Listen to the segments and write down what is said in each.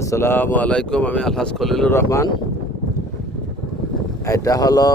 আসসালামু আলাইকুম, আমি আলহাজ খলিলুর রহমান। এটা হলো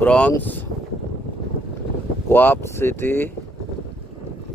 ব্রঞ্জ কোয়াপ সিটি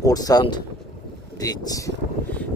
কোর্সান্ট বিচ।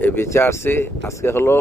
এই বিচে আসছি। আজকে হলো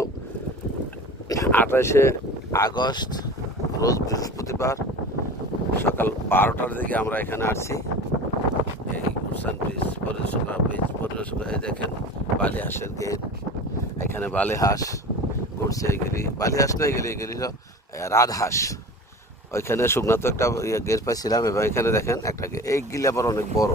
28শে আগস্ট, রোজ বৃহস্পতিবার, সকাল 12টার দিকে আমরা এখানে আসছি। এই কোর্সান্ট বিচ পরিদর্শন এই দেখেন বালি হাঁসের গেট। এখানে বালি হাঁস ঘুরছে। এগুলি বালি হাঁস না, এগুলি রাজহাঁস। ওইখানে শুকনা তো একটা গেট পাইছিলাম, এবং এখানে দেখেন একটা এইগুলি আবার অনেক বড়।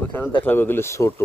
ওইখানে দেখলাম এগুলি ছোট।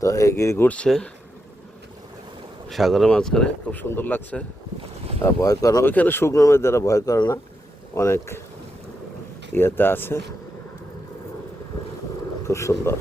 তো এইগুলি ঘুরছে সাগরের মাঝখানে, খুব সুন্দর লাগছে। আর ভয় করে না, ওইখানে শুকনো মেয়ে যারা ভয় করে না, অনেক ইয়েতে আছে, খুব সুন্দর।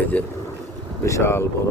এই যে বিশাল বড়,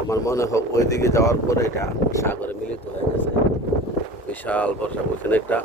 আমার মনে হয় ওইদিকে যাওয়ার পরে এটা সাগরে মিলিত হয়ে গেছে। বিশাল বড়, ওইখানে একটা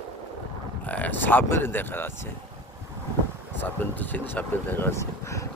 সাবমেরিন দেখা যাচ্ছে। সাবমেরিন তো চিনি, সাবমেরিন দেখা যাচ্ছে।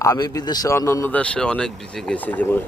আমি বিদেশে অন্য দেশে অনেক ব্রিজে গেছি, যেমন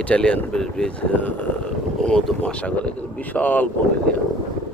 ইটালিয়ান ব্রিজ, ভূমধ্য মহাসাগরে, কিন্তু বিশাল বড় এরিয়া,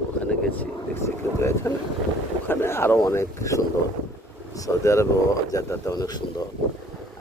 ওখানে গেছি, দেখছি। কিন্তু ওখানে আরও অনেক সুন্দর। সৌদি আরবে জায়গাতে অনেক সুন্দর।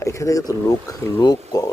এখানে কিন্তু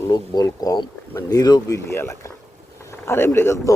লোক বল কম, মানে নিরবিলি এলাকা। আর আমেরিকা তো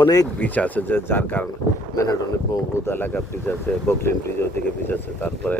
অনেক বিচ আছে, যার কারণে ম্যানহাটনে বহুত এলাকা ব্রিজ আছে, ব্রুকলিন ব্রিজ ওইদিকে ব্রিজ আছে, তারপরে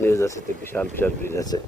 নিউ জার্সিতে বিশাল বিশাল ব্রিজ আছে।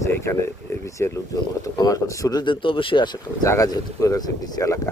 যে এখানে এই বিচের লোকজন হয়তো কমার কথা, ছুটির দিন তো অবশ্যই আসে, জায়গা যেহেতু করে আছে বিচ এলাকা,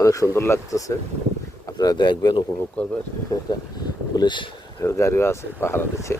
অনেক সুন্দর লাগতেছে। আপনারা দেখবেন, উপভোগ করবেন। একটা পুলিশ গাড়িও আছে, পাহারা দিচ্ছে।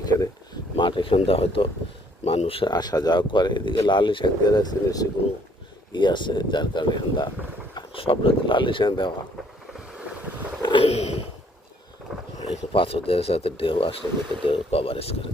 এখানে মাঠ, এখানটা হয়তো মানুষ আসা যাওয়া করে। এদিকে লাল নিশান দিয়ে রাখছে, নিশ্চয়ই কোনো আছে, যার কারণে এখানটা সব রাতে লাল নিশান দেওয়া। পাথর দেওয়ার সাথে ঢেউ আসলে কিন্তু ঢেউ কভারেজ করে।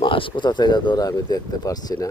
মাছ কোথা থেকে ধরে আমি দেখতে পারছি না।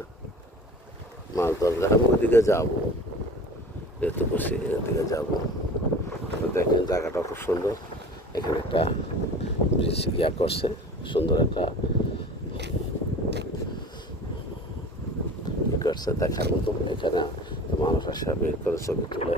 মাছ ধরলে আমি ওইদিকে যাবো, যেহেতু খুশি এদিকে যাবো। দেখেন জায়গাটা খুব সুন্দর। এখানে একটা ব্রিজ করছে, সুন্দর একটা করছে দেখার মতো। এখানে মানুষ আসা বের করে ছবি তুলে,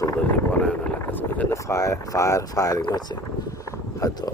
সুন্দর যে বনায়ন এলাকা আছে। এখানে ফায়ারিং হচ্ছে, হয়তো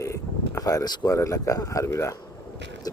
এই ফায়ার স্কোয়ার এলাকা, আর্মিরা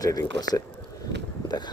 ট্রেনিং করছে। দেখা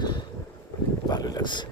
ভালোই লাগছে।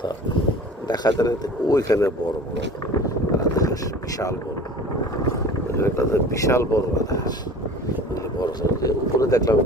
তো দেখা যায় ওইখানে বড় বড় রাজহাঁস, বিশাল বড়। ওইখানে একটা বিশাল বড় রাজহাঁস, বড় উপরে দেখলাম।